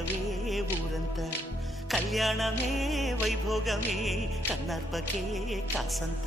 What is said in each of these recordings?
పండగవే ఊరంతా కళ్యాణమే వైభోగమే కన్నార్పకే కాసంత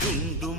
డుండు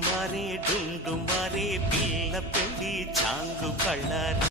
మారే పిల్ల పెళ్ళి చాంగు కళ్ళారి